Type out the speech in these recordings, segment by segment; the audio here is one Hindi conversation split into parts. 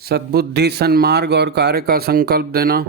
सद्बुद्धि, सन्मार्ग और कार्य का संकल्प देना,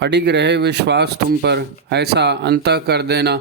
अडिग रहे विश्वास तुम पर, ऐसा अंतः कर देना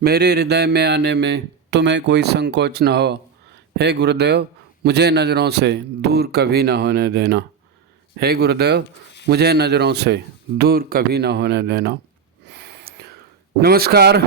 मेरे हृदय में आने में तुम्हें कोई संकोच न हो। हे गुरुदेव, मुझे नज़रों से दूर कभी न होने देना। हे गुरुदेव, मुझे नज़रों से दूर कभी न होने देना। नमस्कार।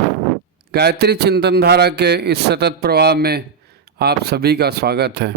गायत्री चिंतन धारा के इस सतत प्रवाह में आप सभी का स्वागत है।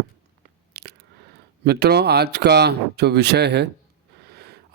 मित्रों, आज का जो विषय है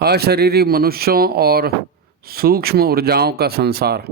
अशरीरी मनुष्यों और सूक्ष्म ऊर्जाओं का संसार।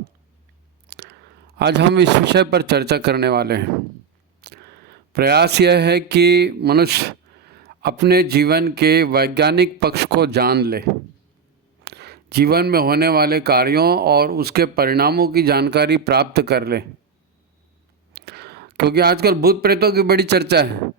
आज हम इस विषय पर चर्चा करने वाले हैं। प्रयास यह है कि मनुष्य अपने जीवन के वैज्ञानिक पक्ष को जान ले, जीवन में होने वाले कार्यों और उसके परिणामों की जानकारी प्राप्त कर ले। क्योंकि आजकल भूत प्रेतों की बड़ी चर्चा है,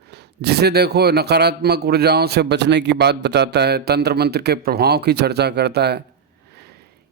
जिसे देखो नकारात्मक ऊर्जाओं से बचने की बात बताता है, तंत्र मंत्र के प्रभाव की चर्चा करता है।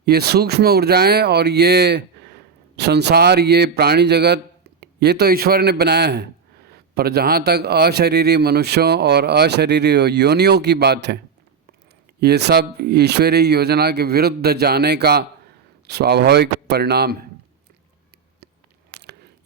ये सूक्ष्म ऊर्जाएं और ये संसार, ये प्राणी जगत, ये तो ईश्वर ने बनाया है, पर जहाँ तक अशरीरी मनुष्यों और अशरीरी योनियों की बात है, ये सब ईश्वरीय योजना के विरुद्ध जाने का स्वाभाविक परिणाम है।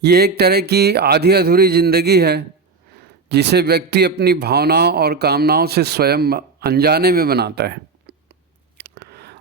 ये एक तरह की आधी अधूरी जिंदगी है जिसे व्यक्ति अपनी भावनाओं और कामनाओं से स्वयं अनजाने में बनाता है।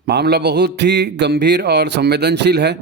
मामला बहुत ही गंभीर और संवेदनशील है।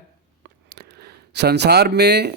संसार में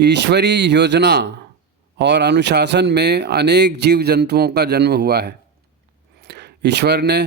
ईश्वरीय योजना और अनुशासन में अनेक जीव जंतुओं का जन्म हुआ है। ईश्वर ने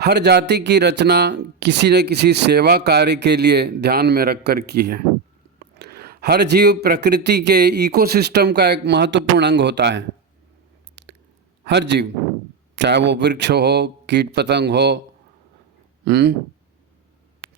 हर जाति की रचना किसी न किसी सेवा कार्य के लिए ध्यान में रखकर की है। हर जीव प्रकृति के इकोसिस्टम का एक महत्वपूर्ण अंग होता है। हर जीव, चाहे वो वृक्ष हो, कीट पतंग हो,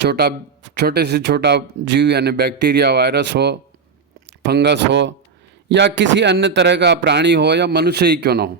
छोटे से छोटा जीव यानी बैक्टीरिया, वायरस हो, फंगस हो, या किसी अन्य तरह का प्राणी हो या मनुष्य ही क्यों ना हो,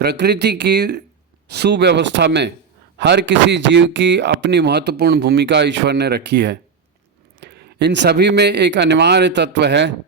प्रकृति की सुव्यवस्था में हर किसी जीव की अपनी महत्वपूर्ण भूमिका ईश्वर ने रखी है। इन सभी में एक अनिवार्य तत्व है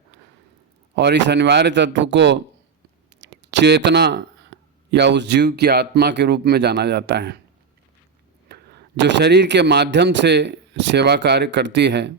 और इस अनिवार्य तत्व को चेतना या उस जीव की आत्मा के रूप में जाना जाता है, जो शरीर के माध्यम से सेवा कार्य करती है,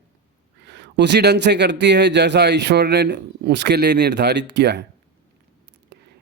उसी ढंग से करती है जैसा ईश्वर ने उसके लिए निर्धारित किया है।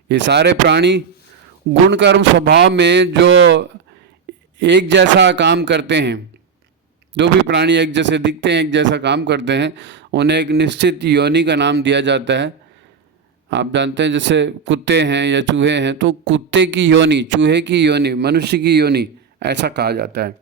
ये सारे प्राणी गुण कर्म स्वभाव में जो एक जैसा काम करते हैं, जो भी प्राणी एक जैसे दिखते हैं, एक जैसा काम करते हैं, उन्हें एक निश्चित योनि का नाम दिया जाता है। आप जानते हैं जैसे कुत्ते हैं या चूहे हैं, तो कुत्ते की योनि, चूहे की योनि, मनुष्य की योनि, ऐसा कहा जाता है।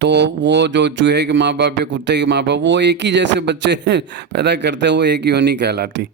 तो वो जो चूहे के माँ बाप या कुत्ते के माँ बाप, वो एक ही जैसे बच्चे पैदा करते हैं, वो एक योनि कहलाती।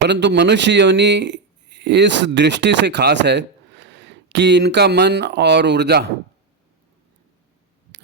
परंतु मनुष्य योनि इस दृष्टि से खास है कि इनका मन और ऊर्जा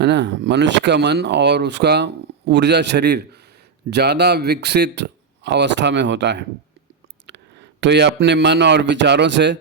है ना, मनुष्य का मन और उसका ऊर्जा शरीर ज़्यादा विकसित अवस्था में होता है। तो ये अपने मन और विचारों से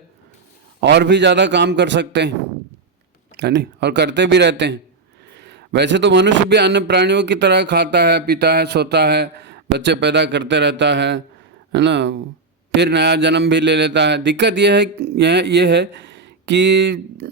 और भी ज़्यादा काम कर सकते हैं, है नहीं, और करते भी रहते हैं। वैसे तो मनुष्य भी अन्य प्राणियों की तरह खाता है, पीता है, सोता है, बच्चे पैदा करते रहता है ना, फिर नया जन्म भी ले लेता है। दिक्कत यह है कि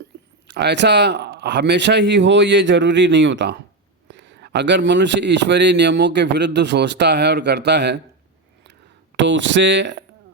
ऐसा हमेशा ही हो ये ज़रूरी नहीं होता। अगर मनुष्य ईश्वरीय नियमों के विरुद्ध सोचता है और करता है, तो उससे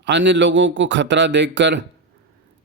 अन्य लोगों को खतरा देखकर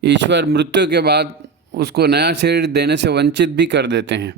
ईश्वर मृत्यु के बाद उसको नया शरीर देने से वंचित भी कर देते हैं।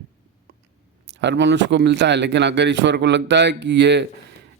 हर मनुष्य को मिलता है, लेकिन अगर ईश्वर को लगता है कि ये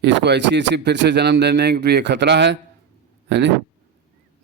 इसको ऐसी फिर से जन्म देने तो ये खतरा है नहीं,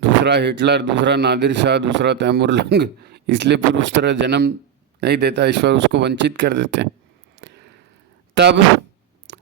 दूसरा हिटलर, दूसरा नादिर शाह, दूसरा तैमूर लंग, इसलिए फिर उस तरह जन्म नहीं देता ईश्वर, उसको वंचित कर देते हैं। तब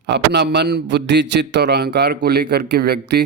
अपना मन, बुद्धि, चित्त और अहंकार को लेकर के व्यक्ति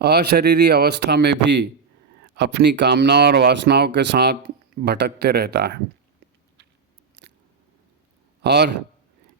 अशरीरी अवस्था में भी अपनी कामनाओं और वासनाओं के साथ भटकते रहता है और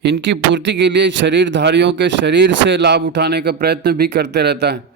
इनकी पूर्ति के लिए शरीरधारियों के शरीर से लाभ उठाने का प्रयत्न भी करते रहता है।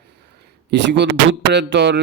इसी को तो भूत प्रेत और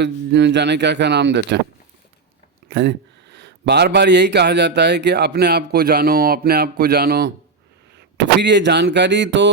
जाने क्या क्या नाम देते हैं। बार बार यही कहा जाता है कि अपने आप को जानो, अपने आप को जानो। तो फिर ये जानकारी तो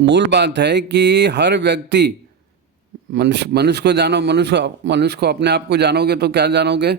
मूल बात है कि हर व्यक्ति मनुष्य को जानो, मनुष्य को अपने आप को जानोगे तो क्या जानोगे?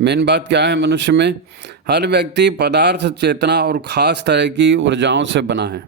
मेन बात क्या है मनुष्य में? हर व्यक्ति पदार्थ, चेतना और ख़ास तरह की ऊर्जाओं से बना है।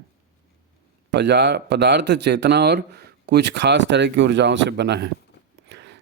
पदार्थ, चेतना और कुछ खास तरह की ऊर्जाओं से बना है।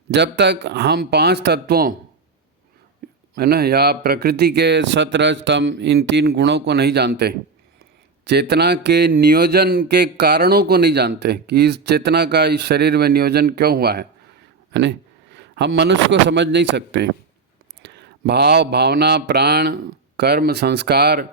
जब तक हम 5 तत्वों, है ना, या प्रकृति के सत, रज, तम, इन 3 गुणों को नहीं जानते, चेतना के नियोजन के कारणों को नहीं जानते कि इस चेतना का इस शरीर में नियोजन क्यों हुआ है ना, हम मनुष्य को समझ नहीं सकते। भाव, भावना, प्राण, कर्म, संस्कार,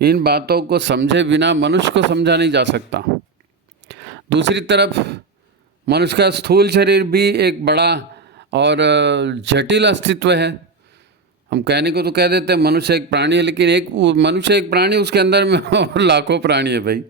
इन बातों को समझे बिना मनुष्य को समझा नहीं जा सकता। दूसरी तरफ मनुष्य का स्थूल शरीर भी एक बड़ा और जटिल अस्तित्व है। हम कहने को तो कह देते हैं मनुष्य एक प्राणी है, लेकिन मनुष्य एक प्राणी, उसके अंदर में लाखों प्राणी है भाई,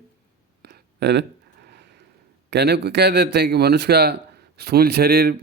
है ना। कहने को कह देते हैं कि मनुष्य का स्थूल शरीर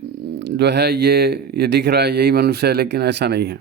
जो है ये दिख रहा है, यही मनुष्य है, लेकिन ऐसा नहीं है,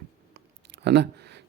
है ना।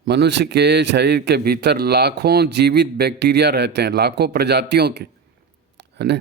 मनुष्य के शरीर के भीतर लाखों जीवित बैक्टीरिया रहते हैं, लाखों प्रजातियों के, है ना,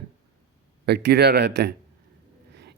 बैक्टीरिया रहते हैं।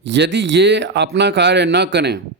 यदि ये अपना कार्य न करें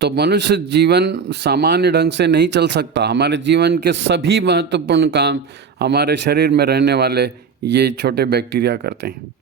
तो मनुष्य जीवन सामान्य ढंग से नहीं चल सकता। हमारे जीवन के सभी महत्वपूर्ण काम हमारे शरीर में रहने वाले ये छोटे बैक्टीरिया करते हैं,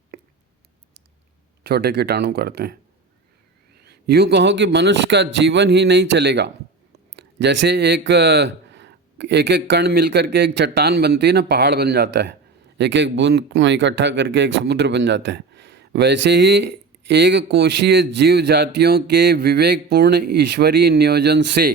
छोटे कीटाणु करते हैं। यूँ कहो कि मनुष्य का जीवन ही नहीं चलेगा। जैसे एक एक कण मिलकर के एक चट्टान बनती है ना, पहाड़ बन जाता है, एक एक बूंद इकट्ठा करके एक समुद्र बन जाता है, वैसे ही एक कोशीय जीव जातियों के विवेकपूर्ण ईश्वरीय नियोजन से,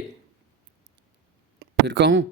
फिर कहूँ,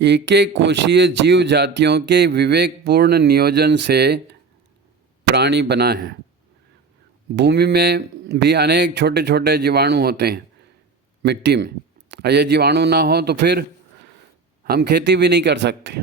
एक एक कोशीय जीव जातियों के विवेकपूर्ण नियोजन से प्राणी बना है। भूमि में भी अनेक छोटे छोटे जीवाणु होते हैं, मिट्टी में। ये जीवाणु ना हो तो फिर हम खेती भी नहीं कर सकते,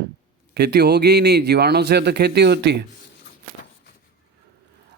खेती होगी ही नहीं, जीवाणुओं से तो खेती होती है।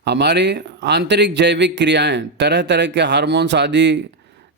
हमारी आंतरिक जैविक क्रियाएं, तरह तरह के हार्मोन्स आदि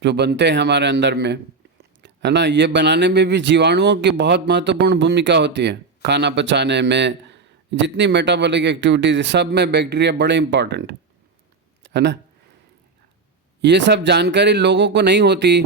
जो बनते हैं हमारे अंदर में, है ना, ये बनाने में भी जीवाणुओं की बहुत महत्वपूर्ण भूमिका होती है। खाना पचाने में, जितनी मेटाबॉलिक एक्टिविटीज, सब में बैक्टीरिया बड़े इम्पॉर्टेंट, है ना। ये सब जानकारी लोगों को नहीं होती,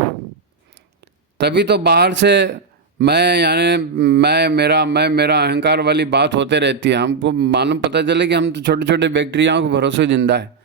तभी तो बाहर से मैं मेरा अहंकार वाली बात होते रहती है। हमको मालूम पता चले कि हम तो छोटे छोटे बैक्टीरियाओं के भरोसे जिंदा है।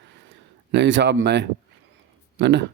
नहीं साहब, मैं, है ना।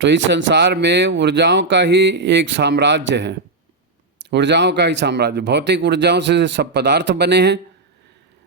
तो इस संसार में ऊर्जाओं का ही एक साम्राज्य है, ऊर्जाओं का ही साम्राज्य। भौतिक ऊर्जाओं से सब पदार्थ बने हैं,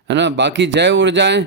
है ना। बाकी जैव ऊर्जाएं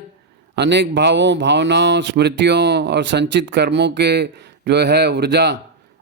अनेक भावों, भावनाओं, स्मृतियों और संचित कर्मों के जो है ऊर्जा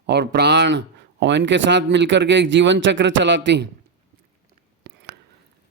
और प्राण, और इनके साथ मिलकर के एक जीवन चक्र चलाती हैं।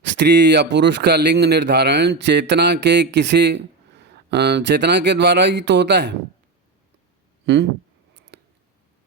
स्त्री या पुरुष का लिंग निर्धारण चेतना के द्वारा ही तो होता है।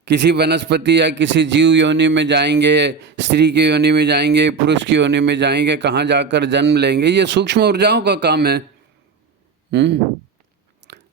किसी वनस्पति या किसी जीव योनि में जाएंगे, स्त्री की योनि में जाएंगे, पुरुष की योनि में जाएंगे, कहाँ जाकर जन्म लेंगे, ये सूक्ष्म ऊर्जाओं का काम है।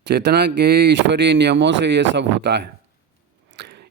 चेतना के ईश्वरीय नियमों से ये सब होता है।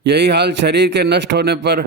यही हाल शरीर के नष्ट होने पर,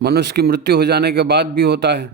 मनुष्य की मृत्यु हो जाने के बाद भी होता है।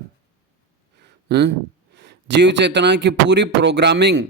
जीव चेतना की पूरी प्रोग्रामिंग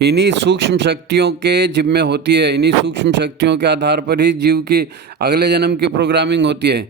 इन्हीं सूक्ष्म शक्तियों के जिम्मे होती है। इन्हीं सूक्ष्म शक्तियों के आधार पर ही जीव की अगले जन्म की प्रोग्रामिंग होती है।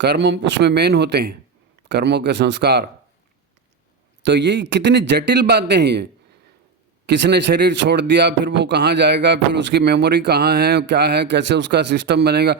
कर्म उसमें मेन होते हैं, कर्मों के संस्कार। तो ये कितनी जटिल बातें हैं ये। किसने शरीर छोड़ दिया, फिर वो कहाँ जाएगा, फिर उसकी मेमोरी कहाँ है, क्या है, कैसे उसका सिस्टम बनेगा।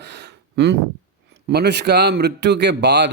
मनुष्य का मृत्यु के बाद,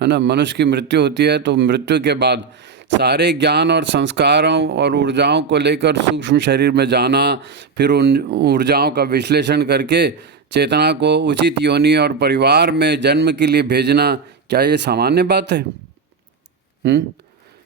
है ना, मनुष्य की मृत्यु होती है तो मृत्यु के बाद सारे ज्ञान और संस्कारों और ऊर्जाओं को लेकर सूक्ष्म शरीर में जाना, फिर उन ऊर्जाओं का विश्लेषण करके चेतना को उचित योनि और परिवार में जन्म के लिए भेजना, क्या ये सामान्य बात है?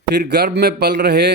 फिर गर्भ में पल रहे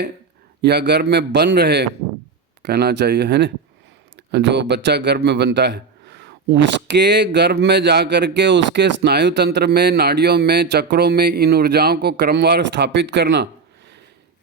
या गर्भ में बन रहे, कहना चाहिए, है ना, जो बच्चा गर्भ में बनता है, उसके गर्भ में जा कर के उसके स्नायु तंत्र में, नाड़ियों में, चक्रों में इन ऊर्जाओं को क्रमवार स्थापित करना,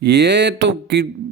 ये तो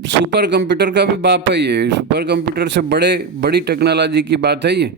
सुपर कंप्यूटर का भी बाप है। ये सुपर कंप्यूटर से बड़ी टेक्नोलॉजी की बात है। ये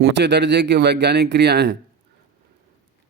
ऊंचे दर्जे की वैज्ञानिक क्रियाएं हैं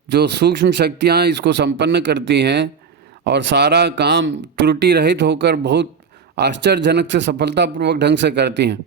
जो सूक्ष्म शक्तियां इसको संपन्न करती हैं, और सारा काम त्रुटि रहित होकर बहुत आश्चर्यजनक से सफलतापूर्वक ढंग से करती हैं।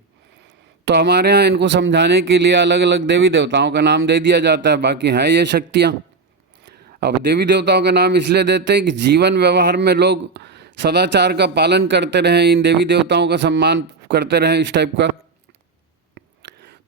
तो हमारे यहाँ इनको समझाने के लिए अलग अलग देवी देवताओं का नाम दे दिया जाता है, बाकी हैं ये शक्तियाँ। अब देवी देवताओं का नाम इसलिए देते हैं कि जीवन व्यवहार में लोग सदाचार का पालन करते रहें, इन देवी देवताओं का सम्मान करते रहें, इस टाइप का।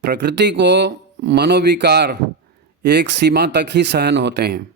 प्रकृति को मनोविकार एक सीमा तक ही सहन होते हैं।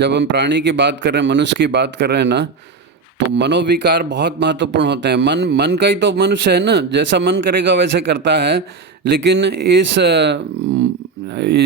जब हम प्राणी की बात कर रहे हैं, मनुष्य की बात कर रहे हैं ना, तो मनोविकार बहुत महत्वपूर्ण होते हैं। मन का ही तो मनुष्य है ना, जैसा मन करेगा वैसे करता है। लेकिन इस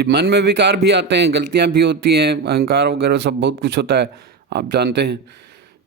मन में विकार भी आते हैं, गलतियां भी होती हैं, अहंकार वगैरह सब बहुत कुछ होता है, आप जानते हैं।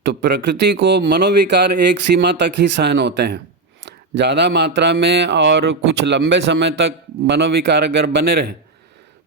तो प्रकृति को मनोविकार एक सीमा तक ही सहन होते हैं। ज़्यादा मात्रा में और कुछ लंबे समय तक मनोविकार अगर बने रहे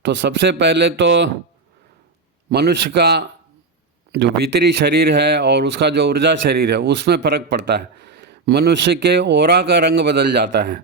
तो सबसे पहले तो मनुष्य का जो भीतरी शरीर है और उसका जो ऊर्जा शरीर है उसमें फ़र्क पड़ता है। मनुष्य के ओरा का रंग बदल जाता है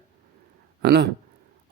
ना,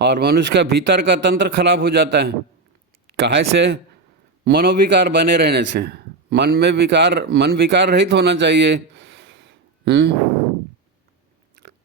और मनुष्य का भीतर का तंत्र खराब हो जाता है। काहे से? मनोविकार बने रहने से। मन विकार रहित होना चाहिए।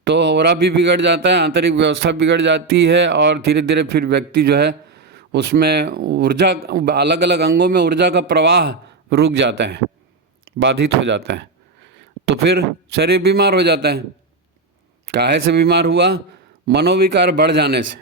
तो ओरा भी बिगड़ जाता है, आंतरिक व्यवस्था बिगड़ जाती है, और धीरे धीरे फिर व्यक्ति जो है उसमें ऊर्जा, अलग अलग अंगों में ऊर्जा का प्रवाह रुक जाता है, बाधित हो जाता है। तो फिर शरीर बीमार हो जाता है। काहे से बीमार हुआ? मनोविकार बढ़ जाने से।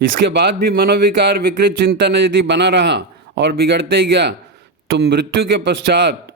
इसके बाद भी मनोविकार विकृत चिंतन यदि बना रहा और बिगड़ते ही गया तो मृत्यु के पश्चात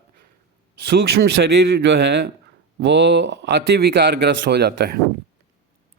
सूक्ष्म शरीर जो है वो अति विकारग्रस्त हो जाता है।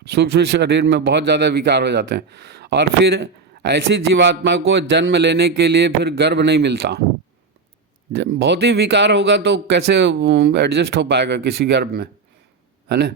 सूक्ष्म शरीर में बहुत ज़्यादा विकार हो जाते हैं, और फिर ऐसी जीवात्मा को जन्म लेने के लिए फिर गर्भ नहीं मिलता। बहुत ही विकार होगा तो कैसे एडजस्ट हो पाएगा किसी गर्भ में, है ना।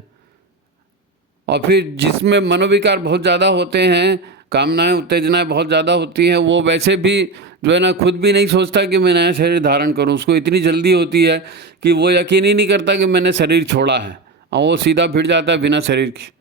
और फिर जिसमें मनोविकार बहुत ज़्यादा होते हैं, कामनाएं उत्तेजनाएं बहुत ज़्यादा होती हैं, वो वैसे भी जो है ना खुद भी नहीं सोचता कि मैं नया शरीर धारण करूं। उसको इतनी जल्दी होती है कि वो यकीन ही नहीं करता कि मैंने शरीर छोड़ा है, और वो सीधा भिड़ जाता है बिना शरीर की,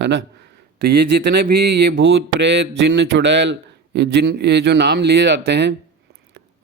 है ना। तो ये जितने भी ये भूत प्रेत जिन्न चुड़ैल ये जो नाम लिए जाते हैं,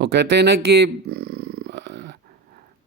वो कहते हैं ना कि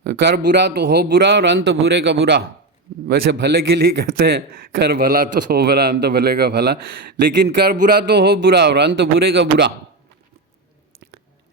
कर बुरा तो हो बुरा और अंत बुरे का बुरा। वैसे भले के लिए कहते हैं कर भला तो हो भला, अंत भले का भला, लेकिन कर बुरा तो हो बुरा और अंत बुरे का बुरा।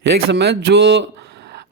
एक समय जो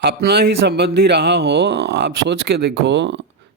अपना ही संबंधी रहा हो, आप सोच के देखो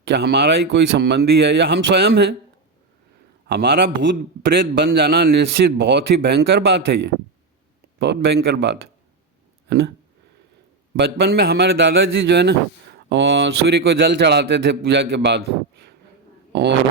कि हमारा ही कोई संबंधी है या हम स्वयं हैं, हमारा भूत प्रेत बन जाना निश्चित बहुत ही भयंकर बात है। ये बहुत भयंकर बात है ना। बचपन में हमारे दादाजी जो है ना सूर्य को जल चढ़ाते थे पूजा के बाद, और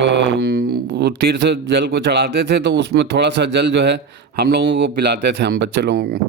वो तीर्थ जल को चढ़ाते थे, तो उसमें थोड़ा सा जल जो है हम लोगों को पिलाते थे, हम बच्चे लोगों को,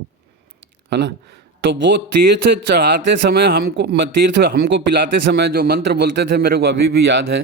है ना। तो वो तीर्थ चढ़ाते समय हमको पिलाते समय जो मंत्र बोलते थे, मेरे को अभी भी याद है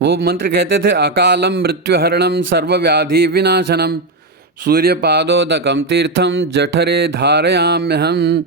वो मंत्र कहते थे, अकालम मृत्युहरणम सर्वव्याधि विनाशनम सूर्यपादोदकम तीर्थम जठरे धारयाम्यहम।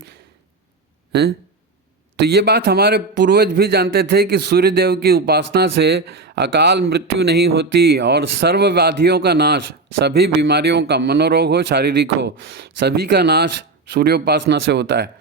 तो ये बात हमारे पूर्वज भी जानते थे कि सूर्यदेव की उपासना से अकाल मृत्यु नहीं होती, और सर्व व्याधियों का नाश, सभी बीमारियों का, मनोरोग हो शारीरिक हो, सभी का नाश सूर्योपासना से होता है।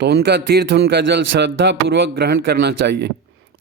तो उनका तीर्थ, उनका जल श्रद्धा पूर्वक ग्रहण करना चाहिए।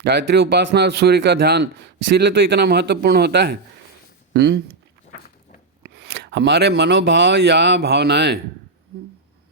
गायत्री उपासना, सूर्य का ध्यान इसीलिए तो इतना महत्वपूर्ण होता है। हमारे मनोभाव या भावनाएं,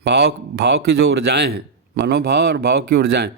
भाव की जो ऊर्जाएं हैं, मनोभाव और भाव की ऊर्जाएं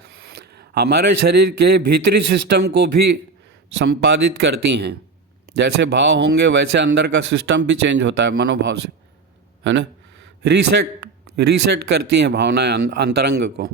हमारे शरीर के भीतरी सिस्टम को भी संपादित करती हैं। जैसे भाव होंगे वैसे अंदर का सिस्टम भी चेंज होता है मनोभाव से, है ना। रीसेट करती हैं भावनाएं अंतरंग को।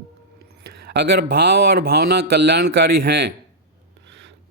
अगर भाव और भावना कल्याणकारी हैं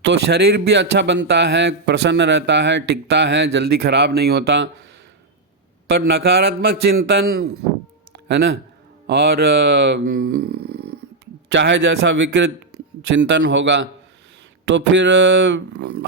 तो शरीर भी अच्छा बनता है, प्रसन्न रहता है, टिकता है, जल्दी खराब नहीं होता। पर नकारात्मक चिंतन, है ना, और चाहे जैसा विकृत चिंतन होगा तो फिर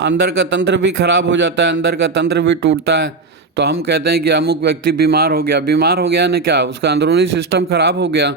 अंदर का तंत्र भी खराब हो जाता है, अंदर का तंत्र भी टूटता है। तो हम कहते हैं कि अमुक व्यक्ति बीमार हो गया ना, क्या उसका अंदरूनी सिस्टम खराब हो गया,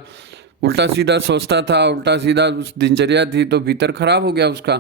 उल्टा सीधा सोचता था, उल्टा सीधा दिनचर्या थी, तो भीतर खराब हो गया उसका।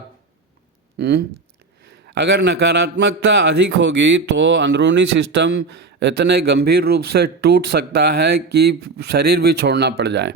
अगर नकारात्मकता अधिक होगी तो अंदरूनी सिस्टम इतने गंभीर रूप से टूट सकता है कि शरीर भी छोड़ना पड़ जाए।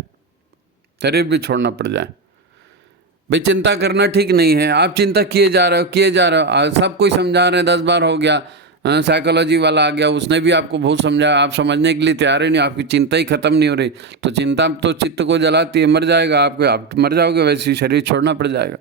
भाई चिंता करना ठीक नहीं है, आप चिंता किए जा रहे हो, सब कोई समझा रहे हैं, 10 बार हो गया, साइकोलॉजी वाला आ गया, उसने भी आपको बहुत समझाया, आप समझने के लिए तैयार ही नहीं, आपकी चिंता ही खत्म नहीं हो रही। तो चिंता तो चित्त को जलाती है, मर जाएगा आप मर जाओगे, वैसे ही शरीर छोड़ना पड़ जाएगा।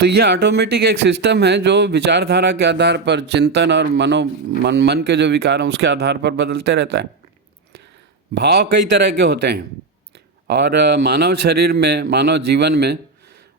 तो ये ऑटोमेटिक एक सिस्टम है जो विचारधारा के आधार पर, चिंतन और मन के जो विकार हैं उसके आधार पर बदलते रहता है। भाव कई तरह के होते हैं और मानव शरीर में, मानव जीवन में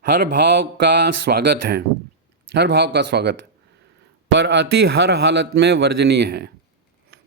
हर भाव का स्वागत है, हर भाव का स्वागत है, पर अति हर हालत में वर्जनीय है।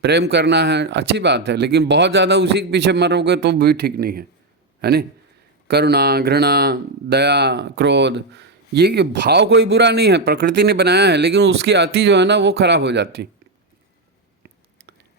प्रेम करना है अच्छी बात है, लेकिन बहुत ज़्यादा उसी के पीछे मरोगे तो भी ठीक नहीं है नहीं। करुणा, घृणा, दया, क्रोध, ये भाव कोई बुरा नहीं है, प्रकृति ने बनाया है, लेकिन उसकी अति जो है ना वो खराब हो जाती।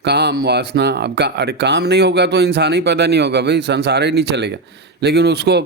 काम, वासना, अब अरे काम नहीं होगा तो इंसान ही पैदा नहीं होगा भाई, संसार ही नहीं चलेगा। लेकिन उसको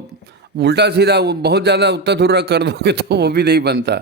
उल्टा सीधा वो बहुत ज़्यादा उत्तर कर दोगे तो वो भी नहीं बनता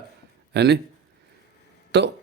है नहीं। तो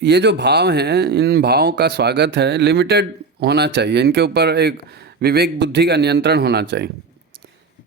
ये जो भाव हैं, इन भावों का स्वागत है, लिमिटेड होना चाहिए, इनके ऊपर एक विवेक बुद्धि का नियंत्रण होना चाहिए।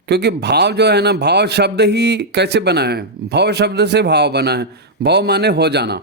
क्योंकि भाव जो है ना, भाव शब्द ही कैसे बना है, भाव शब्द से भाव बना है। भाव माने हो जाना,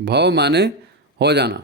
भाव माने हो जाना।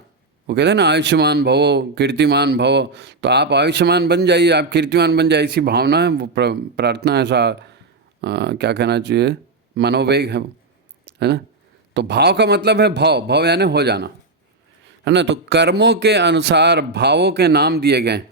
वो कहते हैं ना आयुष्मान भवो कीर्तिमान भवो, तो आप आयुष्मान बन जाइए, आप कीर्तिमान बन जाइए, इसी भावना है वो, प्रार्थना, ऐसा क्या कहना चाहिए, मनोवेग है ना। तो भाव का मतलब है भाव, भाव यानी हो जाना है ना। तो कर्मों के अनुसार भावों के नाम दिए गए।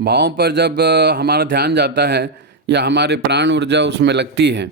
भावों पर जब हमारा ध्यान जाता है या हमारी प्राण ऊर्जा उसमें लगती है,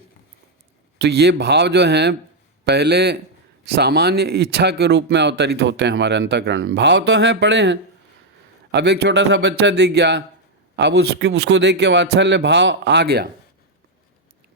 तो ये भाव जो हैं पहले सामान्य इच्छा के रूप में अवतरित होते हैं हमारे अंतःकरण में। भाव तो हैं, पड़े हैं। अब एक छोटा सा बच्चा दिख गया, अब उसको देख के वात्सल्य भाव आ गया।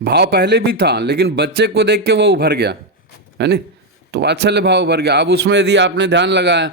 भाव पहले भी था, लेकिन बच्चे को देख के वो उभर गया है नहीं, तो वात्सल्य भाव उभर गया। अब उसमें यदि आपने ध्यान लगाया,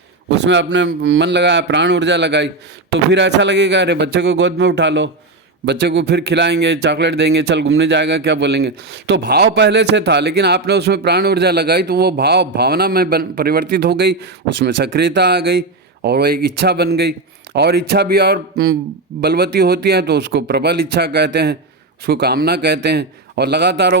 उसमें अपने मन लगाया, प्राण ऊर्जा लगाई, तो फिर ऐसा लगेगा अरे बच्चे को गोद में उठा लो, बच्चे को फिर खिलाएंगे, चॉकलेट देंगे, चल घूमने जाएगा, क्या बोलेंगे। तो भाव पहले से था, लेकिन आपने उसमें प्राण ऊर्जा लगाई तो वो भाव भावना में परिवर्तित हो गई, उसमें सक्रियता आ गई और वो एक इच्छा बन गई। और इच्छा भी और बलवती होती है तो उसको प्रबल इच्छा कहते हैं, उसको कामना कहते हैं। और लगातार वो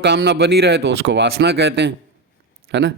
कामना बनी रहे तो उसको वासना कहते हैं, है ना।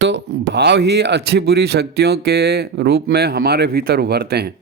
तो भाव ही अच्छी बुरी शक्तियों के रूप में हमारे भीतर उभरते हैं,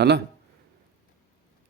है ना।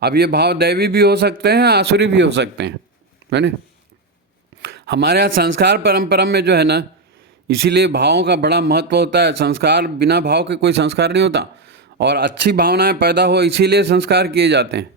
अब ये भाव दैवी भी हो सकते हैं, आसुरी भी हो सकते हैं, है ना। हमारे यहाँ संस्कार परंपरा में जो है ना, इसीलिए भावों का बड़ा महत्व होता है। संस्कार, बिना भाव के कोई संस्कार नहीं होता, और अच्छी भावनाएं पैदा हो इसीलिए संस्कार किए जाते हैं।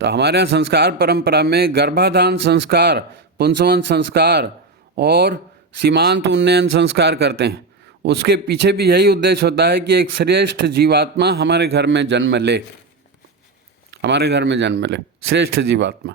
तो हमारे यहाँ संस्कार परंपरा में गर्भाधान संस्कार, पुंसवन संस्कार और सीमांत उन्नयन संस्कार करते हैं। उसके पीछे भी यही उद्देश्य होता है कि एक श्रेष्ठ जीवात्मा हमारे घर में जन्म ले, हमारे घर में जन्म ले श्रेष्ठ जीवात्मा।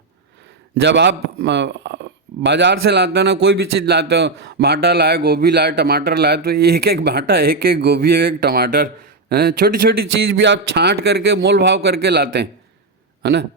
जब आप बाजार से लाते हो ना, कोई भी चीज़ लाते हो, भाटा लाए, गोभी लाए, टमाटर लाए, तो एक एक भाटा, एक एक गोभी, एक एक टमाटर, छोटी छोटी चीज़ भी आप छांट करके मोल भाव करके लाते हैं, है ना।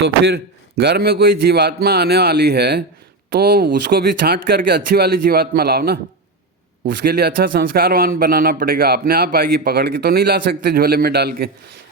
तो फिर घर में कोई जीवात्मा आने वाली है तो उसको भी छांट करके अच्छी वाली जीवात्मा लाओ ना। उसके लिए अच्छा संस्कारवान बनाना पड़ेगा, अपने आप आएगी, पकड़ के तो नहीं ला सकते झोले में डाल के।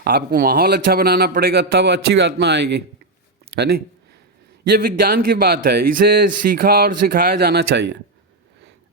आपको माहौल अच्छा बनाना पड़ेगा, तब अच्छी आत्मा आएगी, है नहीं। ये विज्ञान की बात है, इसे सीखा और सिखाया जाना चाहिए।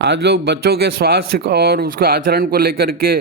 आज लोग बच्चों के स्वास्थ्य और उसके आचरण को लेकर के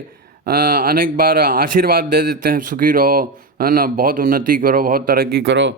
अनेक बार आशीर्वाद दे देते हैं, सुखी रहो, है ना, बहुत उन्नति करो, बहुत तरक्की करो।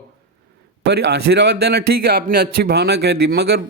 पर आशीर्वाद देना ठीक है, आपने अच्छी भावना कह दी, मगर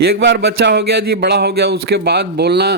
एक बार बच्चा हो गया जी, बड़ा हो गया, उसके बाद बोलना,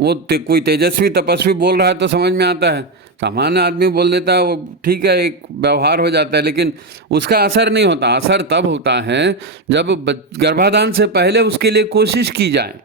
वो कोई तेजस्वी तपस्वी बोल रहा है तो समझ में आता है, सामान्य आदमी बोल देता है, वो ठीक है, एक व्यवहार हो जाता है, लेकिन उसका असर नहीं होता। असर तब होता है जब गर्भाधान से पहले उसके लिए कोशिश की जाए।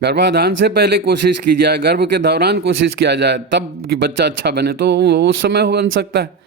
गर्भाधान से पहले कोशिश की जाए, गर्भ के दौरान कोशिश किया जाए, तब कि बच्चा अच्छा बने, तो उस समय बन सकता है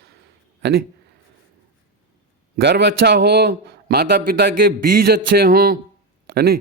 नहीं। गर्भ अच्छा हो, माता पिता के बीज अच्छे हों, है नहीं।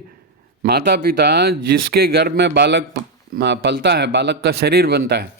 माता पिता जिसके गर्भ में बालक पलता है, बालक का शरीर बनता है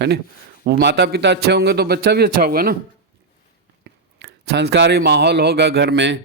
नहीं, वो माता पिता अच्छे होंगे तो बच्चा भी अच्छा होगा ना। संस्कारी माहौल होगा घर में,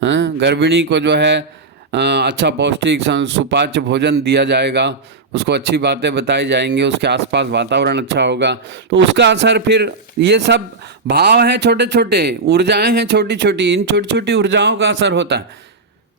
गर्भिणी को जो है अच्छा पौष्टिक सुपाच्य भोजन दिया जाएगा, उसको अच्छी बातें बताई जाएंगी, उसके आसपास वातावरण अच्छा होगा, तो उसका असर फिर ये सब भाव हैं छोटे छोटे, ऊर्जाएं हैं छोटी छोटी, इन छोटी छोटी ऊर्जाओं का असर होता है।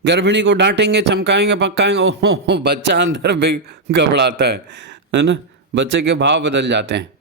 गर्भिणी को डांटेंगे, चमकाएंगे, पकाएंगे, ओह बच्चा अंदर भी घबराता है ना, बच्चे के भाव बदल जाते हैं।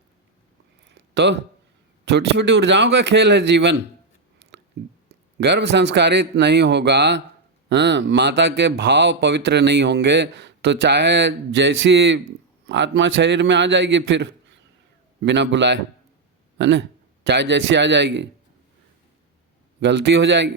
तो छोटी छोटी ऊर्जाओं का खेल है जीवन। गर्भ संस्कारित नहीं होगा, हाँ, माता के भाव पवित्र नहीं होंगे, तो चाहे जैसी आत्मा शरीर में आ जाएगी फिर बिना बुलाए, है ना, चाहे जैसी आ जाएगी, गलती हो जाएगी।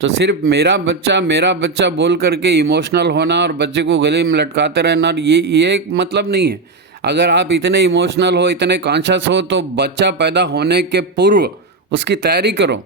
तो सिर्फ मेरा बच्चा बोल करके इमोशनल होना और बच्चे को गले में लटकाते रहना, ये एक मतलब नहीं है। अगर आप इतने इमोशनल हो, इतने कॉन्शियस हो, तो बच्चा पैदा होने के पूर्व उसकी तैयारी करो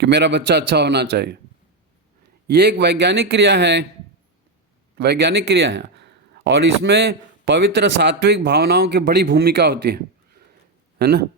कि मेरा बच्चा अच्छा होना चाहिए। ये एक वैज्ञानिक क्रिया है, और इसमें पवित्र सात्विक भावनाओं की बड़ी भूमिका होती है ना।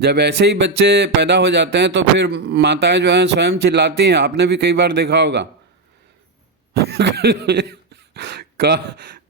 जब ऐसे ही बच्चे पैदा हो जाते हैं तो फिर माताएं जो हैं स्वयं चिल्लाती हैं, आपने भी कई बार देखा होगा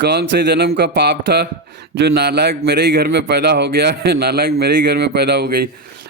कौन से जन्म का पाप था जो नालायक मेरे ही घर में पैदा हो गया है, नालायक मेरे ही घर में पैदा हो गई।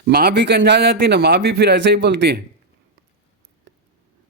माँ भी कंझा जाती ना, माँ भी फिर ऐसे ही बोलती है।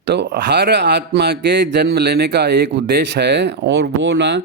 तो हर आत्मा के जन्म लेने का एक उद्देश्य है, और वो ना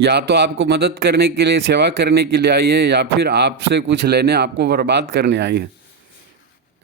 या तो आपको मदद करने के लिए, सेवा करने के लिए आई है, या फिर आपसे कुछ लेने, आपको बर्बाद करने आई है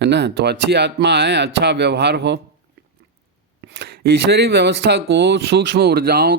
ना। तो अच्छी आत्मा है, अच्छा व्यवहार हो। ईश्वरीय व्यवस्था को, सूक्ष्म ऊर्जाओं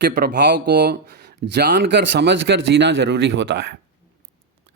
के प्रभाव को जानकर समझकर जीना जरूरी होता है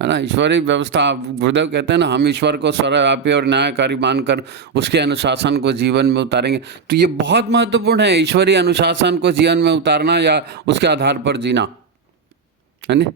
ना। ईश्वरीय व्यवस्था, गुरुदेव कहते हैं ना, हम ईश्वर को सर्वव्यापी और न्यायकारी मानकर उसके अनुशासन को जीवन में उतारेंगे। तो ये बहुत महत्वपूर्ण है, ईश्वरीय अनुशासन को जीवन में उतारना या उसके आधार पर जीना, है ना।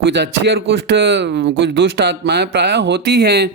कुछ अच्छी और कुछ दुष्ट आत्माएं प्रायः होती हैं,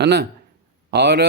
है ना। और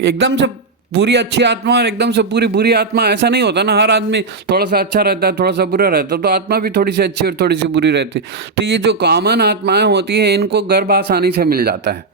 एकदम से पूरी अच्छी आत्मा और एकदम से पूरी बुरी आत्मा ऐसा नहीं होता ना। हर आदमी थोड़ा सा अच्छा रहता है, थोड़ा सा बुरा रहता है, तो आत्मा भी थोड़ी सी अच्छी और थोड़ी सी बुरी रहती है। तो ये जो कॉमन आत्माएं होती हैं, इनको गर्भ आसानी से मिल जाता है,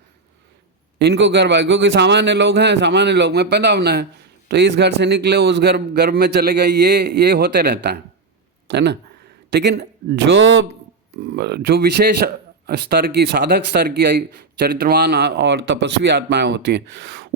इनको गर्भ, क्योंकि सामान्य लोग हैं, सामान्य लोग में पैदा होना है, तो इस घर से निकले उस गर्भ में चले गए, ये होते रहता है ना। लेकिन जो विशेष स्तर की, साधक स्तर की चरित्रवान और तपस्वी आत्माएं होती हैं,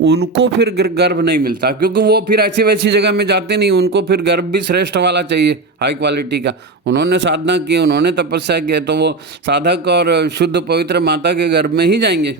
उनको फिर गर्भ नहीं मिलता, क्योंकि वो फिर ऐसी वैसी जगह में जाते नहीं। उनको फिर गर्भ भी श्रेष्ठ वाला चाहिए, हाई क्वालिटी का। उन्होंने साधना की, उन्होंने तपस्या की, तो वो साधक और शुद्ध पवित्र माता के गर्भ में ही जाएंगे,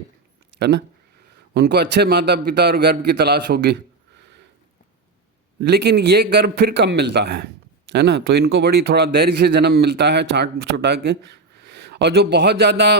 है ना। उनको अच्छे माता पिता और गर्भ की तलाश होगी। लेकिन ये गर्भ फिर कम मिलता है ना। तो इनको बड़ी थोड़ा देर से जन्म मिलता है, छांट छुटा के। और जो बहुत ज़्यादा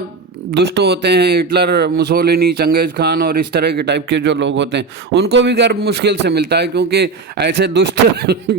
दुष्ट होते हैं, हिटलर, मुसोलिनी, चंगेज खान और इस तरह के टाइप के जो लोग होते हैं, उनको भी गर्भ मुश्किल से मिलता है, क्योंकि ऐसे दुष्ट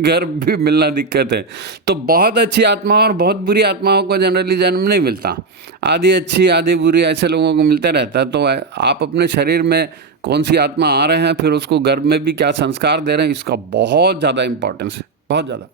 गर्भ भी मिलना दिक्कत है। तो बहुत अच्छी आत्मा और बहुत बुरी आत्माओं को जनरली जन्म नहीं मिलता, आधी अच्छी आधी बुरी ऐसे लोगों को मिलता रहता है। तो आप अपने शरीर में कौन सी आत्मा आ रहे हैं, फिर उसको गर्भ में भी क्या संस्कार दे रहे हैं, इसका बहुत ज़्यादा इम्पोर्टेंस है, बहुत ज़्यादा।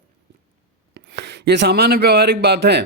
ये सामान्य व्यवहारिक बात है,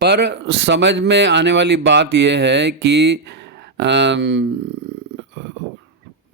पर समझ में आने वाली बात यह है कि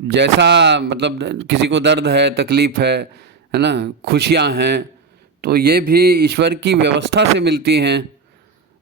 जैसा मतलब किसी को दर्द है, तकलीफ़ है ना, खुशियाँ हैं, तो ये भी ईश्वर की व्यवस्था से मिलती हैं।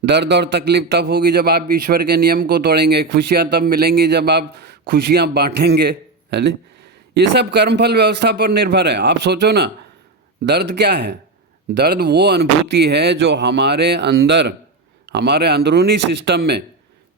दर्द और तकलीफ़ तब होगी जब आप ईश्वर के नियम को तोड़ेंगे, खुशियाँ तब मिलेंगी जब आप खुशियाँ बांटेंगे, है ना। ये सब कर्मफल व्यवस्था पर निर्भर है। आप सोचो ना, दर्द क्या है? दर्द वो अनुभूति है जो हमारे अंदर, हमारे अंदरूनी सिस्टम में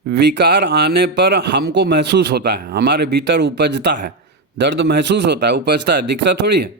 विकार आने पर हमको महसूस होता है, हमारे भीतर उपजता है। दर्द महसूस होता है, उपजता है, दिखता थोड़ी है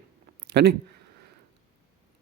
नहीं।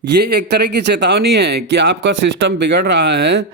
ये एक तरह की चेतावनी है कि आपका सिस्टम बिगड़ रहा है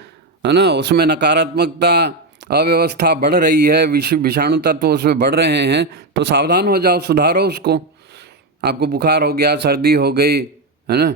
ना, उसमें नकारात्मकता, अव्यवस्था बढ़ रही है, विषाणु तत्व उसमें बढ़ रहे हैं, तो सावधान हो जाओ, सुधारो उसको। आपको बुखार हो गया, सर्दी हो गई, है ना,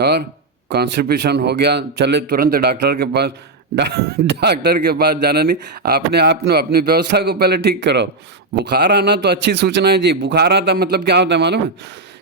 और कॉन्स्टिपेशन हो गया, चले तुरंत डॉक्टर के पास। डॉक्टर के पास जाना नहीं, आपने अपनी व्यवस्था को पहले ठीक करो। बुखार आना तो अच्छी सूचना है जी। बुखार आता मतलब क्या होता है मालूम है?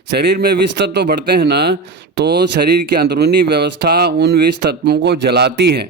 शरीर में विष तत्व बढ़ते हैं ना, तो शरीर की अंदरूनी व्यवस्था उन विष तत्वों को जलाती है।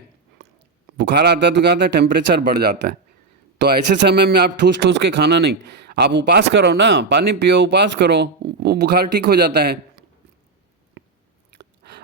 बुखार आता है तो क्या होता है? टेम्परेचर बढ़ जाता है, तो ऐसे समय में आप ठूस ठूस के खाना नहीं, आप उपवास करो ना, पानी पियो, उपवास करो, वो बुखार ठीक हो जाता है।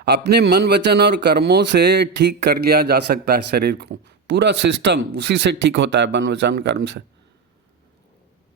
अपने मन वचन और कर्मों से ठीक कर लिया जा सकता है शरीर को, पूरा सिस्टम उसी से ठीक होता है, मन वचन कर्म से,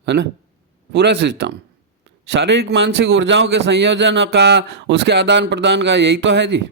है ना। पूरा सिस्टम शारीरिक मानसिक ऊर्जाओं के संयोजन का, उसके आदान प्रदान का, यही तो है जी।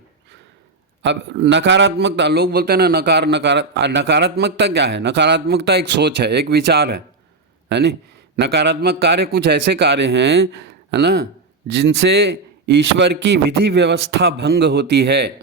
अब नकारात्मकता, लोग बोलते हैं ना नकारात्मकता क्या है? नकारात्मकता एक सोच है, एक विचार है नहीं। नकारात्मक कार्य कुछ ऐसे कार्य हैं, है ना, जिनसे ईश्वर की विधि व्यवस्था भंग होती है।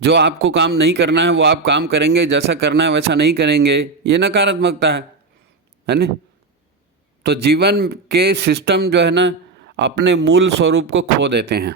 जो आपको काम नहीं करना है वो आप काम करेंगे, जैसा करना है वैसा नहीं करेंगे, ये नकारात्मकता है नहीं। तो जीवन के सिस्टम जो है ना, अपने मूल स्वरूप को खो देते हैं।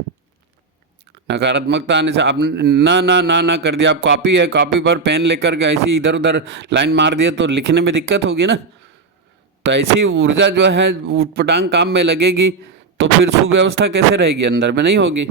नकारात्मकता आने से आप ना ना ना ना कर दिया, आप कॉपी है, कॉपी पर पेन लेकर के ऐसी इधर उधर लाइन मार दिए तो लिखने में दिक्कत होगी ना। तो ऐसी ऊर्जा जो है उटपटांग काम में लगेगी तो फिर सुव्यवस्था कैसे रहेगी? अंदर में नहीं होगी।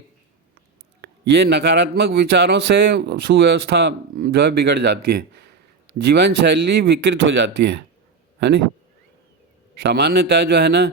ये नकारात्मक विचारों से सुव्यवस्था जो है बिगड़ जाती है, जीवन शैली विकृत हो जाती है नहीं। सामान्यतः जो है ना,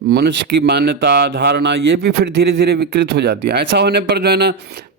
मनुष्य की मान्यता धारणा ये भी फिर धीरे धीरे विकृत हो जाती है। ऐसा होने पर जो है ना,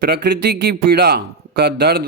प्रकृति की पीड़ा का दर्द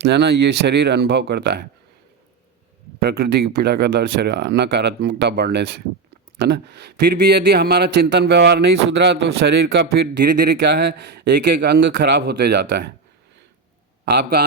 है ना, ये शरीर अनुभव करता है। प्रकृति की पीड़ा का दर्द शरीर, नकारात्मकता बढ़ने से, है ना। फिर भी यदि हमारा चिंतन व्यवहार नहीं सुधरा तो शरीर का फिर धीरे धीरे क्या है, एक एक अंग खराब होते जाता है। आपका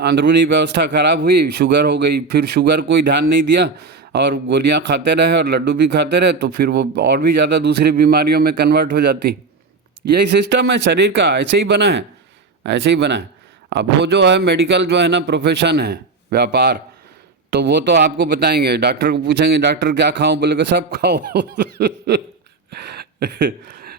अंदरूनी व्यवस्था खराब हुई, शुगर हो गई, फिर शुगर कोई ध्यान नहीं दिया और गोलियां खाते रहे और लड्डू भी खाते रहे तो फिर वो और भी ज़्यादा दूसरी बीमारियों में कन्वर्ट हो जाती। यही सिस्टम है शरीर का, ऐसे ही बना है, ऐसे ही बना है। अब वो जो है मेडिकल जो है ना प्रोफेशन है, व्यापार, तो वो तो आपको बताएंगे, डॉक्टर को पूछेंगे डॉक्टर क्या खाऊं, बोलेगा सब खाओ।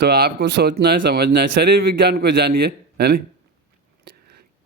तो आपको सोचना है, समझना है, शरीर विज्ञान को जानिए, है नहीं।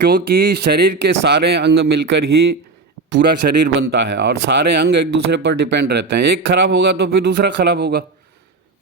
क्योंकि शरीर के सारे अंग मिलकर ही पूरा शरीर बनता है और सारे अंग एक दूसरे पर डिपेंड रहते हैं। एक खराब होगा तो फिर दूसरा खराब होगा,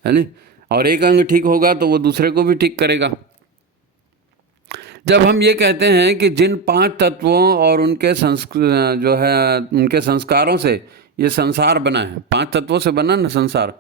है नहीं। और एक अंग ठीक होगा तो वो दूसरे को भी ठीक करेगा। जब हम ये कहते हैं कि जिन 5 तत्वों और उनके जो है उनके संस्कारों से ये संसार बना है, 5 तत्वों से बना ना संसार,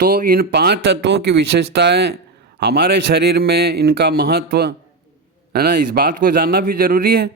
तो इन 5 तत्वों की विशेषताएं, हमारे शरीर में इनका महत्व, है ना, इस बात को जानना भी जरूरी है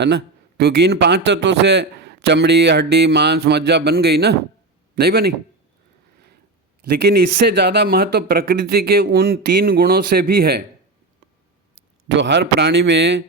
ना। क्योंकि इन 5 तत्वों से चमड़ी, हड्डी, मांस, मज्जा बन गई ना, नहीं बनी। लेकिन इससे ज़्यादा महत्व प्रकृति के उन 3 गुणों से भी है जो हर प्राणी में,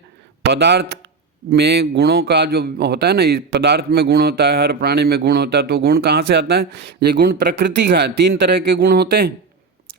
पदार्थ में गुणों का जो होता है ना, पदार्थ में गुण होता है, हर प्राणी में गुण होता है। तो गुण कहाँ से आता है? ये गुण प्रकृति का है। 3 तरह के गुण होते हैं,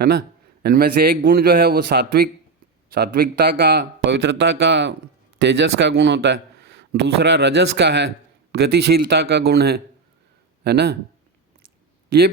है ना। इनमें से एक गुण जो है वो सात्विकता का, पवित्रता का, तेजस का गुण होता है। दूसरा रजस का है, गतिशीलता का गुण है ना। ये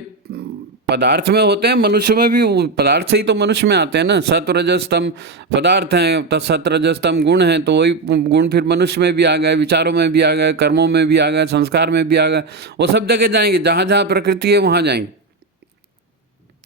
पदार्थ में होते हैं, मनुष्य में भी, पदार्थ से ही तो मनुष्य में आते हैं ना। सत्व रजस तम पदार्थ हैं, तो सत्व रजस तम गुण हैं, तो वही गुण फिर मनुष्य में भी आ गए, विचारों में भी आ गए, कर्मों में भी आ गए, संस्कार में भी आ गए। वो सब जगह जाएंगे, जहाँ जहाँ प्रकृति है वहाँ जाएंगे,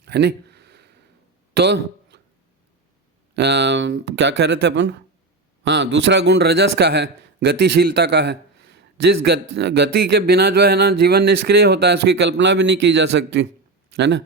है नहीं। तो क्या कह रहे थे अपन? हाँ, दूसरा गुण रजस का है, गतिशीलता का है। जिस गति के बिना जो है ना जीवन निष्क्रिय होता है, उसकी कल्पना भी नहीं की जा सकती, है ना।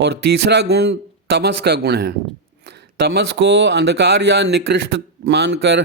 और तीसरा गुण तमस का गुण है। तमस को अंधकार या निकृष्ट मानकर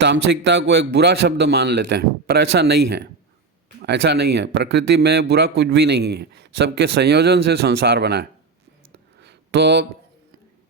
तामसिकता को एक बुरा शब्द मान लेते हैं, पर ऐसा नहीं है, ऐसा नहीं है। प्रकृति में बुरा कुछ भी नहीं है, सबके संयोजन से संसार बना है। तो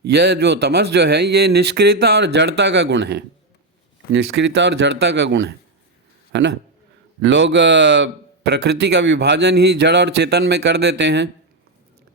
यह जो तमस जो है, ये निष्क्रियता और जड़ता का गुण है, निष्क्रियता और जड़ता का गुण है ना। लोग प्रकृति का विभाजन ही जड़ और चेतन में कर देते हैं।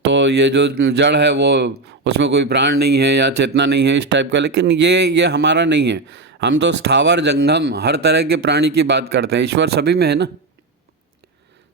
तो ये जो जड़ है वो, उसमें कोई प्राण नहीं है या चेतना नहीं है, इस टाइप का। लेकिन ये हमारा नहीं है। हम तो स्थावर जंगम हर तरह के प्राणी की बात करते हैं, ईश्वर सभी में है ना।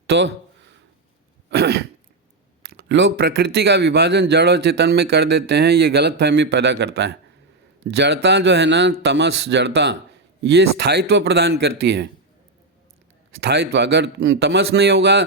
तो लोग प्रकृति का विभाजन जड़ और चेतन में कर देते हैं, ये गलतफहमी पैदा करता है। जड़ता जो है ना, तमस जड़ता, ये स्थायित्व प्रदान करती है। स्थायित्व, अगर तमस नहीं होगा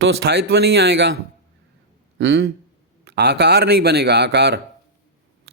तो स्थायित्व नहीं आएगा, आकार नहीं बनेगा। आकार,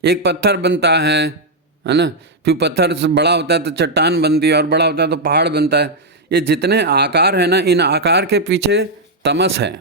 एक पत्थर बनता है ना, फिर पत्थर से बड़ा होता है तो चट्टान बनती है, और बड़ा होता है तो पहाड़ बनता है। ये जितने आकार है ना, इन आकार के पीछे तमस है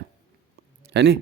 नहीं?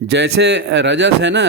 जैसे रजस है ना,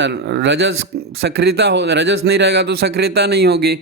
रजस सक्रियता हो, रजस नहीं रहेगा तो सक्रियता नहीं होगी,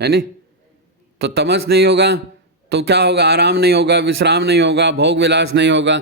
है नहीं? तो तमस नहीं होगा तो क्या होगा? आराम नहीं होगा, विश्राम नहीं होगा, भोग विलास नहीं होगा।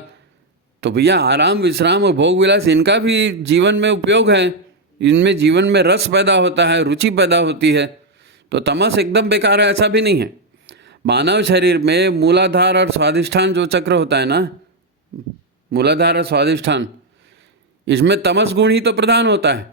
तो भैया आराम, विश्राम और भोग विलास इनका भी जीवन में उपयोग है, इनमें जीवन में रस पैदा होता है, रुचि पैदा होती है। तो तमस एकदम बेकार है ऐसा भी नहीं है। मानव शरीर में मूलाधार और स्वाधिष्ठान जो चक्र होता है ना, मूलाधार और स्वाधिष्ठान, इसमें तमस गुण ही तो प्रधान होता है।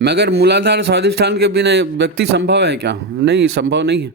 मगर मूलाधार स्वाधिष्ठान के बिना व्यक्ति संभव है क्या? नहीं, संभव नहीं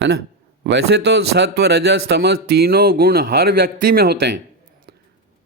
है ना? वैसे तो सत्व, रजस, तमस तीनों गुण हर व्यक्ति में होते हैं।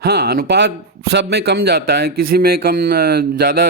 हाँ, अनुपात सब में कम जाता है, किसी में कम ज़्यादा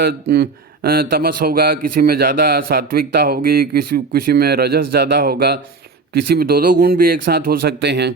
तमस होगा, किसी में ज़्यादा सात्विकता होगी, किसी में रजस ज़्यादा होगा, किसी में दो गुण भी एक साथ हो सकते हैं,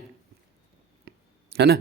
है ना?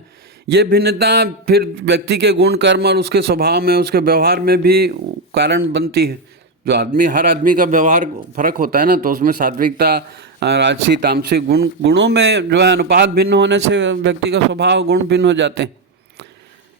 ये भिन्नता फिर व्यक्ति के गुण, कर्म और उसके स्वभाव में, उसके व्यवहार में भी कारण बनती है। जो आदमी, हर आदमी का व्यवहार फर्क होता है ना, तो उसमें सात्विकता, राजसी, तामसिक गुणों में जो है अनुपात भिन्न होने से व्यक्ति का स्वभाव, गुण भिन्न हो जाते हैं।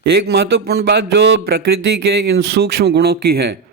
एक महत्वपूर्ण बात जो प्रकृति के इन सूक्ष्म गुणों की है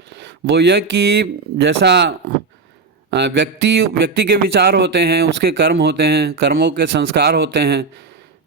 वो यह कि जैसा व्यक्ति के विचार होते हैं, उसके कर्म होते हैं, कर्मों के संस्कार होते हैं,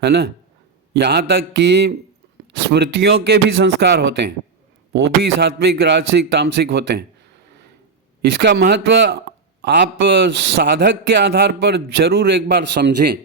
है ना? यहाँ तक कि स्मृतियों के भी संस्कार होते हैं, वो भी सात्विक, राजसिक, तामसिक होते हैं। इसका महत्व आप साधक के आधार पर जरूर एक बार समझें।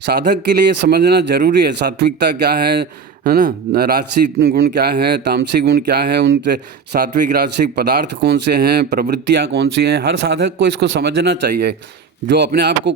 साधक के लिए समझना जरूरी है, सात्विकता क्या है ना, राजसिक गुण क्या है, तामसिक गुण क्या है, उनसे सात्विक राजसिक पदार्थ कौन से हैं, प्रवृत्तियाँ कौन सी हैं। हर साधक को इसको समझना चाहिए। जो अपने आप को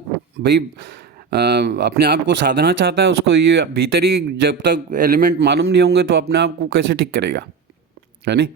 अपने आप को साधना चाहता है, उसको ये भीतरी जब तक एलिमेंट मालूम नहीं होंगे तो अपने आप को कैसे ठीक करेगा, है नहीं?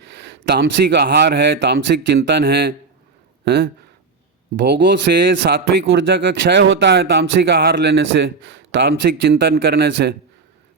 तामसिक आहार है, तामसिक चिंतन है, भोगों से सात्विक ऊर्जा का क्षय होता है। तामसिक आहार लेने से, तामसिक चिंतन करने से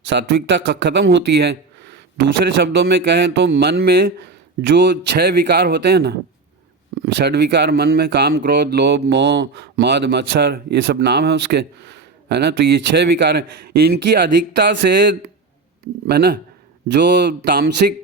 सात्विकता खत्म होती है। दूसरे शब्दों में कहें तो मन में जो 6 विकार होते हैं ना, 6 विकार मन में, काम, क्रोध, लोभ, मोह, मद, मत्सर, ये सब नाम है उसके, है ना? तो ये 6 विकार हैं। इनकी अधिकता से, है ना, जो तामसिक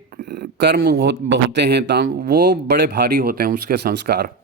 कर्म होते हैं, वो बड़े भारी होते हैं। उसके संस्कार,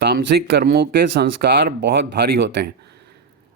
तामसिक कर्मों के संस्कार बहुत भारी होते हैं।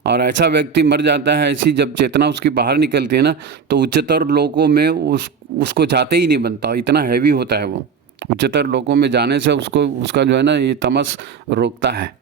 और ऐसा व्यक्ति मर जाता है, ऐसी जब चेतना उसकी बाहर निकलती है ना, तो उच्चतर लोकों में उसको जाते ही नहीं बनता, इतना हैवी होता है वो। उच्चतर लोकों में जाने से उसका जो है ना, ये तमस रोकता है।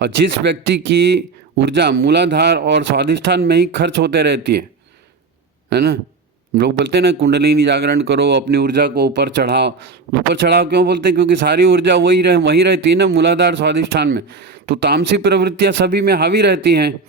और जिस व्यक्ति की ऊर्जा मूलाधार और स्वाधिष्ठान में ही खर्च होते रहती है ना, लोग बोलते हैं ना कुंडलिनी जागरण करो, अपनी ऊर्जा को ऊपर चढ़ाओ। ऊपर चढ़ाओ क्यों बोलते हैं? क्योंकि सारी ऊर्जा वही रहती है ना मूलाधार स्वाधिष्ठान में। तो तामसिक प्रवृत्तियां सभी में हावी रहती हैं,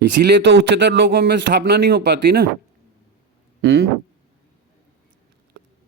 इसीलिए तो उच्चतर लोगों में स्थापना नहीं हो पाती ना।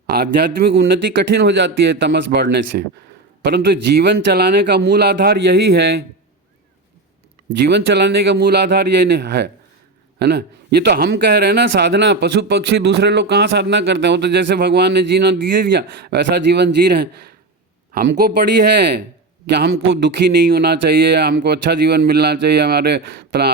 आध्यात्मिक उन्नति कठिन हो जाती है तमस बढ़ने से। परंतु जीवन चलाने का मूल आधार यही है, जीवन चलाने का मूल आधार यही है ना। ये तो हम कह रहे हैं ना साधना, पशु पक्षी दूसरे लोग कहाँ साधना करते हैं? वो तो जैसे भगवान ने जीना दे दिया वैसा जीवन जी रहे हैं। हमको पड़ी है कि हमको दुखी नहीं होना चाहिए, हमको अच्छा जीवन मिलना चाहिए, हमारे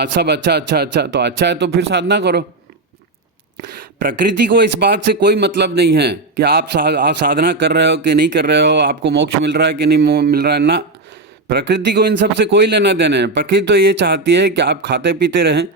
सब अच्छा अच्छा अच्छा, तो अच्छा है तो फिर साधना करो। प्रकृति को इस बात से कोई मतलब नहीं है कि आप साधना कर रहे हो कि नहीं कर रहे हो, आपको मोक्ष मिल रहा है कि नहीं मिल रहा है ना। प्रकृति को इन सब से कोई लेना देना है। प्रकृति तो ये चाहती है कि आप खाते पीते रहें,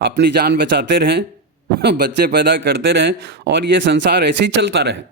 अपनी जान बचाते रहें बच्चे पैदा करते रहें और ये संसार ऐसे ही चलता रहे।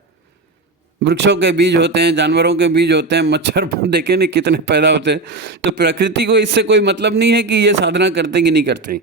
वृक्षों के बीज होते हैं, जानवरों के बीज होते हैं, मच्छर देखे नहीं कितने पैदा होते हैं। तो प्रकृति को इससे कोई मतलब नहीं है कि ये साधना करते कि नहीं करते।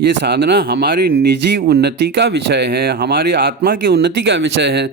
ये साधना हमारी निजी उन्नति का विषय है, हमारी आत्मा की उन्नति का विषय है।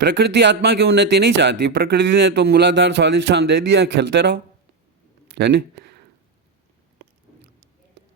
प्रकृति आत्मा की उन्नति नहीं चाहती। प्रकृति ने तो मूलाधार स्वाधिष्ठान दे दिया, खेलते रहो, यानी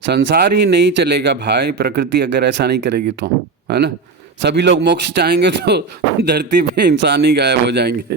संसार ही नहीं चलेगा भाई प्रकृति अगर ऐसा नहीं करेगी तो, है ना। सभी लोग मोक्ष चाहेंगे तो धरती पे इंसान ही गायब हो जाएंगे।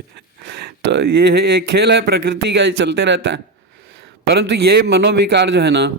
तो ये एक खेल है प्रकृति का, ये चलते रहता है। परंतु ये मनोविकार जो है ना,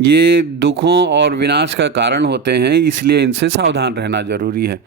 ये दुखों और विनाश का कारण होते हैं, इसलिए इनसे सावधान रहना जरूरी है।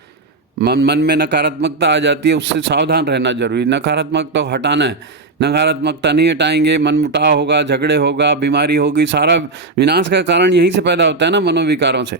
मन में नकारात्मकता आ जाती है, उससे सावधान रहना जरूरी। नकारात्मकता को हटाना है, नकारात्मकता नहीं हटाएंगे मनमुटाव होगा, झगड़े होगा, बीमारी होगी। सारा विनाश का कारण यहीं से पैदा होता है ना, मनोविकारों से।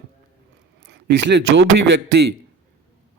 इसलिए जो भी व्यक्ति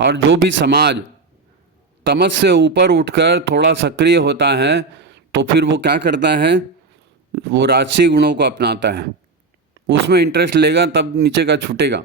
और जो भी समाज तमस से ऊपर उठकर थोड़ा सक्रिय होता है तो फिर वो क्या करता है, वो राजसी गुणों को अपनाता है, उसमें इंटरेस्ट लेगा, तब नीचे का छूटेगा,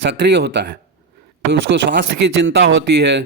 सक्रिय होता है। फिर उसको स्वास्थ्य की चिंता होती है,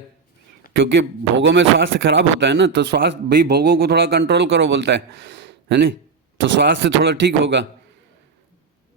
क्योंकि भोगों में स्वास्थ्य खराब होता है ना, तो स्वास्थ्य भाई भोगों को थोड़ा कंट्रोल करो बोलता है नहीं, तो स्वास्थ्य थोड़ा ठीक होगा।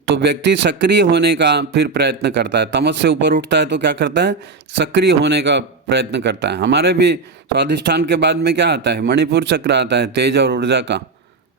तो व्यक्ति सक्रिय होने का फिर प्रयत्न करता है। तमस से ऊपर उठता है तो क्या करता है, सक्रिय होने का प्रयत्न करता है। हमारे भी स्वाधिष्ठान के बाद में क्या आता है, मणिपुर चक्र आता है, तेज और ऊर्जा का,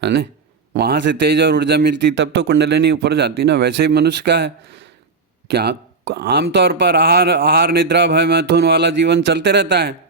है ना। वहाँ से तेज और ऊर्जा मिलती तब तो कुंडलिनी ऊपर जाती ना। वैसे ही मनुष्य का है क्या, आमतौर पर आहार निद्रा भय मैथुन वाला जीवन चलते रहता है,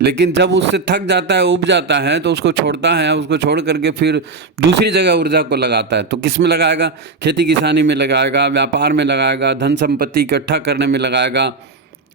लेकिन जब उससे थक जाता है, उब जाता है, तो उसको छोड़ता है। उसको छोड़ करके फिर दूसरी जगह ऊर्जा को लगाता है। तो किस में लगाएगा, खेती किसानी में लगाएगा, व्यापार में लगाएगा, धन संपत्ति इकट्ठा करने में लगाएगा,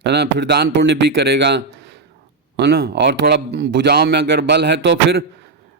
है ना। फिर दान पुण्य भी करेगा, है ना। और थोड़ा भुजाओं में अगर बल है तो फिर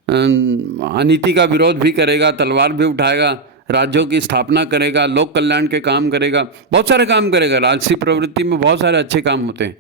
अनीति का विरोध भी करेगा, तलवार भी उठाएगा, राज्यों की स्थापना करेगा, लोक कल्याण के काम करेगा, बहुत सारे काम करेगा। राजसी प्रवृत्ति में बहुत सारे अच्छे काम होते हैं,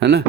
है ना।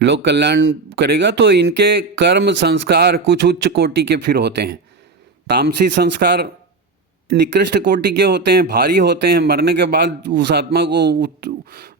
लोक कल्याण करेगा तो इनके कर्म संस्कार कुछ उच्च कोटि के फिर होते हैं। तामसी संस्कार निकृष्ट कोटि के होते हैं, भारी होते हैं। मरने के बाद उस आत्मा को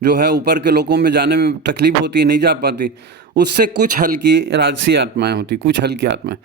जो है ऊपर के लोकों में जाने में तकलीफ होती है, नहीं जा पाती। उससे कुछ हल्की राजसी आत्माएं होती, कुछ हल्की आत्माएं,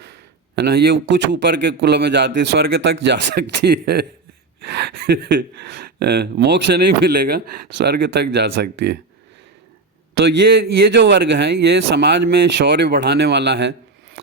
है ना। ये कुछ ऊपर के कुलों में जाती, स्वर्ग तक जा सकती है मोक्ष नहीं मिलेगा, स्वर्ग तक जा सकती है। तो ये जो वर्ग हैं, ये समाज में शौर्य बढ़ाने वाला है,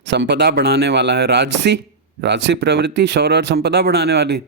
संपदा बढ़ाने वाला है। राजसी प्रवृत्ति शौर्य और संपदा बढ़ाने वाली,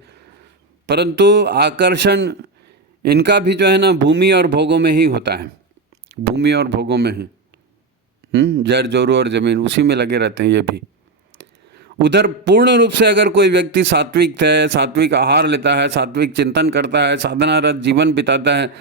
परंतु आकर्षण इनका भी जो है ना भूमि और भोगों में ही होता है, भूमि और भोगों में ही। जर जोरू और जमीन, उसी में लगे रहते हैं ये भी। उधर पूर्ण रूप से अगर कोई व्यक्ति सात्विक है, सात्विक आहार लेता है, सात्विक चिंतन करता है, साधनारत जीवन बिताता है,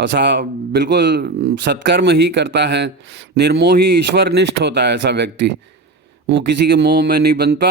ऐसा बिल्कुल सत्कर्म ही करता है, निर्मोही ईश्वरनिष्ठ होता है ऐसा व्यक्ति, वो किसी के मोह में नहीं बनता,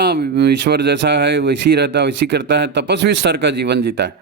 ईश्वर जैसा है वैसी रहता है, वैसी करता है, तपस्वी स्तर का जीवन जीता है।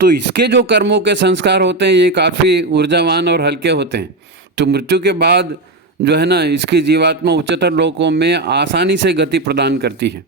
तो इसके जो कर्मों के संस्कार होते हैं ये काफ़ी ऊर्जावान और हल्के होते हैं। तो मृत्यु के बाद जो है ना इसकी जीवात्मा उच्चतर लोकों में आसानी से गति प्रदान करती है,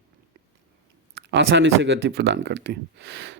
आसानी से गति प्रदान करती है।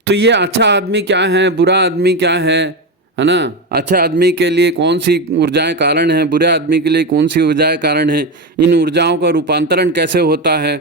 तो ये अच्छा आदमी क्या है, बुरा आदमी क्या है ना। अच्छा आदमी के लिए कौन सी ऊर्जाएं कारण है, बुरे आदमी के लिए कौन सी ऊर्जाएं कारण है, इन ऊर्जाओं का रूपांतरण कैसे होता है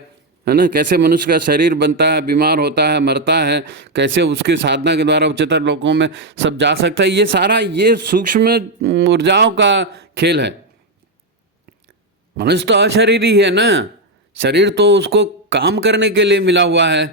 ना। कैसे मनुष्य का शरीर बनता है, बीमार होता है, मरता है, कैसे उसकी साधना के द्वारा उच्चतर लोकों में सब जा सकता है, ये सारा ये सूक्ष्म ऊर्जाओं का खेल है। मनुष्य तो अशरीरी है ना, शरीर तो उसको काम करने के लिए मिला हुआ है।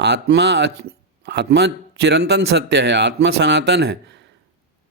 आत्मा चिरंतन सत्य है, आत्मा सनातन है।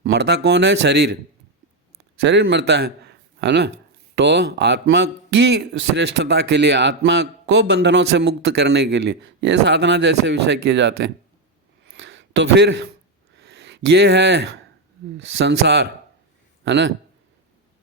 मरता कौन है, शरीर मरता है ना। तो आत्मा की श्रेष्ठता के लिए, आत्मा को बंधनों से मुक्त करने के लिए ये साधना जैसे विषय किए जाते हैं। तो फिर ये है संसार, है ना,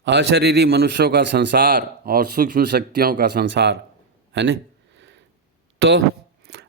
अशरीरी मनुष्यों का संसार और सूक्ष्म शक्तियों का संसार, है ना। तो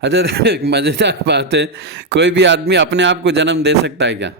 अच्छा एक मज़ेदार बात है, कोई भी आदमी अपने आप को जन्म दे सकता है क्या?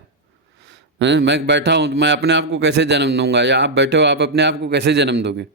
मैं बैठा हूँ, मैं अपने आप को कैसे जन्म दूंगा, या आप बैठे हो, आप अपने आप को कैसे जन्म दोगे?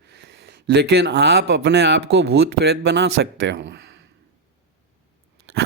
लेकिन आप अपने आप को भूत प्रेत बना सकते हो।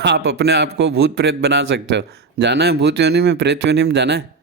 आप अपने आप को भूत प्रेत बना सकते हो। जाना है भूत योनि में, प्रेत योनि में जाना है?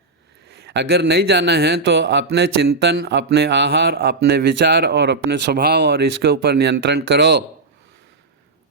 अगर नहीं जाना है तो अपने चिंतन, अपने आहार, अपने विचार और अपने स्वभाव और इसके ऊपर नियंत्रण करो।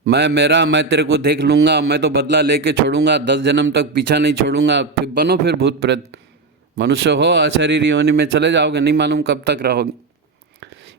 मैं तेरे को देख लूँगा, मैं तो बदला लेके छोड़ूंगा, 10 जन्म तक पीछा नहीं छोड़ूंगा, फिर बनो फिर भूत प्रेत। मनुष्य हो, अशरीरी योनि में चले जाओगे, नहीं मालूम कब तक रहोगे।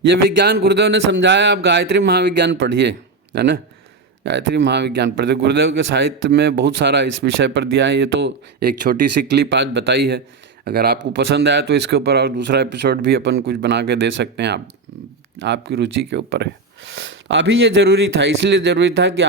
ये विज्ञान गुरुदेव ने समझाया। आप गायत्री महाविज्ञान पढ़िए, है ना, गायत्री महाविज्ञान पढ़िए। गुरुदेव के साहित्य में बहुत सारा इस विषय पर दिया है। ये तो एक छोटी सी क्लिप आज बताई है। अगर आपको पसंद आया तो इसके ऊपर और दूसरा एपिसोड भी अपन कुछ बना के दे सकते हैं, आपकी रुचि के ऊपर है। अभी ये ज़रूरी था, इसलिए ज़रूरी था कि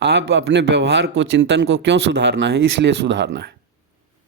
आप अपने व्यवहार को, चिंतन को क्यों सुधारना है, इसलिए सुधारना है।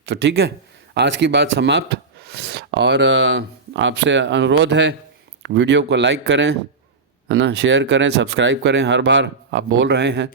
तो ठीक है, आज की बात समाप्त। और आपसे अनुरोध है, वीडियो को लाइक करें, है ना, शेयर करें, सब्सक्राइब करें। हर बार आप बोल रहे हैं,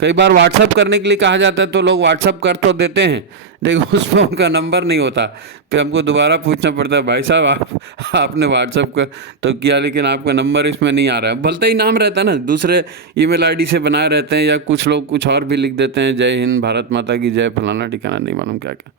कई बार व्हाट्सअप करने के लिए कहा जाता है तो लोग व्हाट्सअप कर तो देते हैं, लेकिन उसमें उनका नंबर नहीं होता। फिर हमको दोबारा पूछना पड़ता है, भाई साहब आपने व्हाट्सअप कर तो किया, लेकिन आपका नंबर इसमें नहीं आ रहा है। भलता ही नाम रहता है ना, दूसरे ईमेल आईडी से बनाए रहते हैं, या कुछ लोग कुछ और भी लिख देते हैं, जय हिंद, भारत माता की जय, फलाना ठिकाना, नहीं मालूम क्या क्या।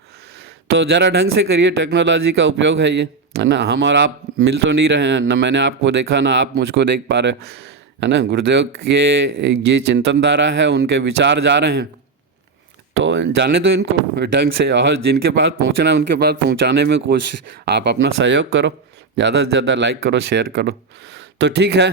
तो ज़रा ढंग से करिए, टेक्नोलॉजी का उपयोग है ये, है ना। हम और आप मिल तो नहीं रहे हैं, ना मैंने आपको देखा, ना आप मुझको देख पा रहे, है ना। गुरुदेव के ये चिंतन धारा है, उनके विचार जा रहे हैं, तो जाने दो इनको ढंग से। और जिनके पास पहुंचना है उनके पास पहुंचाने में कोशिश, आप अपना सहयोग करो, ज़्यादा से ज़्यादा लाइक करो, शेयर करो। तो ठीक है,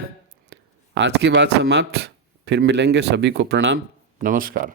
आज की बात समाप्त। फिर मिलेंगे, सभी को प्रणाम, नमस्कार।